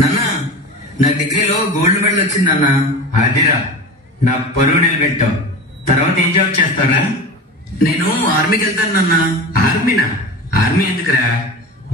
నాన్న, నా డిగ్రీలో గోల్డ్ మెడల్ వచ్చింది నాన్న. అదిరా, నా పరువు నిలబెట్టావు. తర్వాత ఏం జాబ్ చేస్తావురా? నేను ఆర్మీకి వెళ్తాను నాన్న. ఆర్మీనా? ఆర్మీ ఎందుకురా?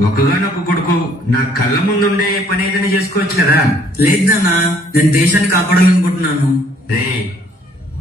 ఒకగానొక కొడుకు, నా కళ్ళ ముందుండే పని ఏదైనా చేసుకోవచ్చు కదా. లేదు నాన్న, నేను దేశాన్ని కాపాడాలనుకుంటున్నాను. రే,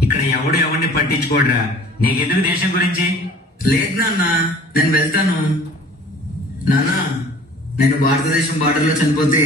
ఇక్కడ ఎవడు ఎవరిని పట్టించుకోడరా. నీకెందుకు దేశం గురించి? లేదు నాన్న, నేను వెళ్తాను. నాన్న, నేను భారతదేశం బార్డర్లో చనిపోతే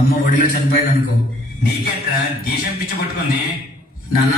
అమ్మ ఒడిలో చనిపోయాను అనుకో. నీకెట్రా దేశం పిచ్చి పట్టుకుంది? నాన్న,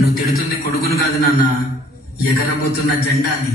నువ్వు తిడుతుంది కొడుకును కాదు నాన్న, ఎగరబోతున్న జెండాని.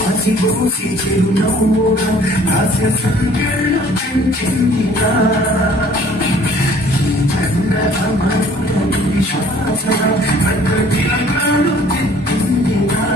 పసిబోసి చిరునవ్వుగా హాస్య సంఖ్యలు పెంచిందిగా విశ్వాసగా ప్రగతిలకాలు తిట్టిందిగా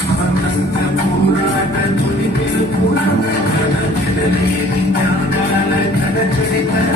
స్వాతంత్ర పోరాట తొలి పిలుపురా కనలేని జ్ఞానాల కథ చరిత్ర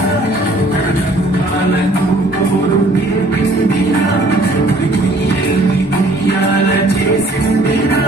పాలకు కబురు నేర్పిందిరా దునియాల చేసిందిరా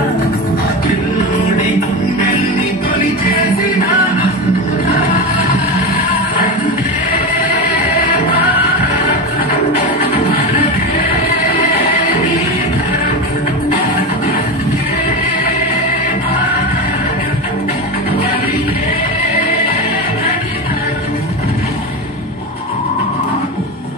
పిల్లోడి గుండెల్ని తొలి చేసినా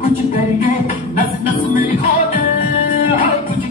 कुछ करिए नस नस में खो दे कुछ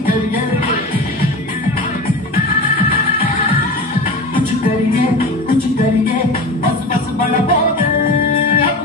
करिए बस बस बड़ा हो दे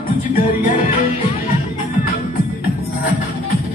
कुछ करिए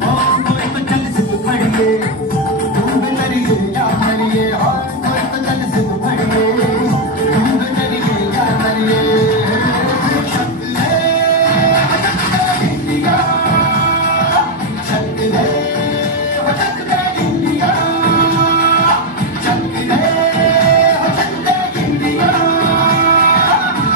कोई तो चल सिद्ध खड़िए तुम भी करिए या मरिए कोई तो चल सिद्ध खड़िए तुम भी करिए या मरिए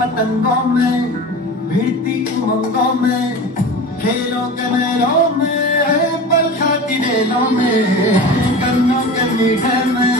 पतंगों में भिड़ती उमंगों में खेलों के मेलों में पल खाती रेलों में गन्नों के मीठे में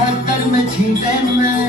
खतर में छींटे में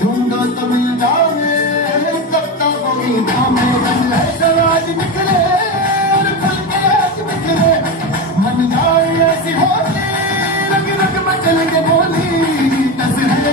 ढूंढो तो मिल जाओगे तब तो वो गीतों में आज निकले और फल के आज निकले मन जाए ऐसी होती रग रग मचल के बोली दस है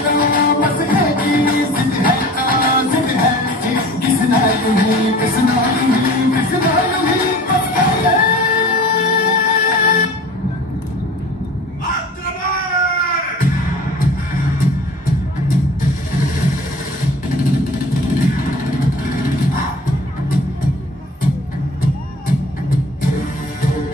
मस है की सिद्ध है किसना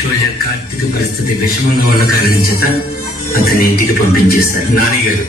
సోల్జర్ కార్తీక పరిస్థితి విషమంగా ఉన్న కారణం చేత అతని ఇంటికి పంపించేశారు. నాన్నగారు,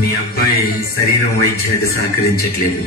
మీ అబ్బాయి శరీరం వైద్యానికి సహకరించట్లేదు,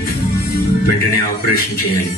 వెంటనే ఆపరేషన్ చేయాలి.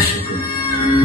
అశోక్,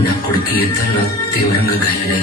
నా కొడుకు యుద్ధంలో తీవ్రంగా గాయాలై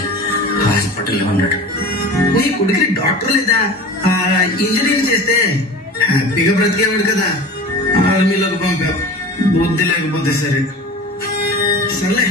హాస్పిటల్లో ఉన్నాడు. నీ కొడుకుని డాక్టర్ లేదా ఇంజనీరింగ్ చేస్తే హ్యాపీగా బ్రతికేవాడు కదా. ఆర్మీలోకి పంపావు, బుద్ధి లేకపోతే సరే. సర్లే,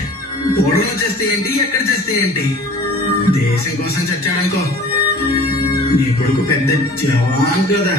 ఓడలో చేస్తే ఏంటి, ఎక్కడ చేస్తే ఏంటి, దేశం కోసం చచ్చాడనుకో. నీ కొడుకు పెద్ద జవాన్ కదా.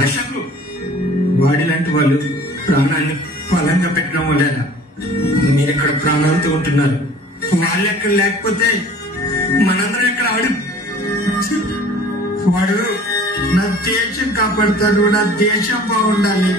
అశోకు, వాడిలాంటి వాళ్ళు ప్రాణాన్ని బలంగా పెట్టడం వల్ల మీరు ఇక్కడ ప్రాణాలతో ఉంటున్నారు. వాళ్ళు ఎక్కడ లేకపోతే మనందరం ఇక్కడ వాడు నా దేశం కాపాడుతాడు, నా దేశం బాగుండాలి,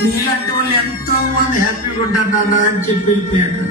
నీలాంటి వాళ్ళు ఎంతో మంది హ్యాపీగా ఉంటారు నాన్న అని చెప్పి వెళ్ళిపోయాడు.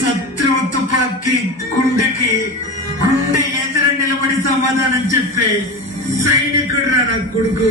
శత్రువు తుపాకి గుండెకి గుండె ఎదురు నిలబడి సమాధానం చెప్పే సైనికుడు రా నా కొడుకు.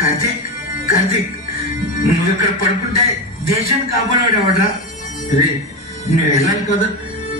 కార్తీక్ నువ్వు ఇక్కడ పడుకుంటే దేశాన్ని కాపాడేవాడరా. రే, నువ్వు వెళ్ళాలి కదా,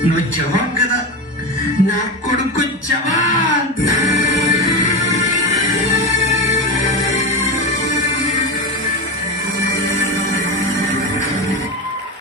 నువ్వు జవాన్ కదా, నా కొడుకు జవాన్.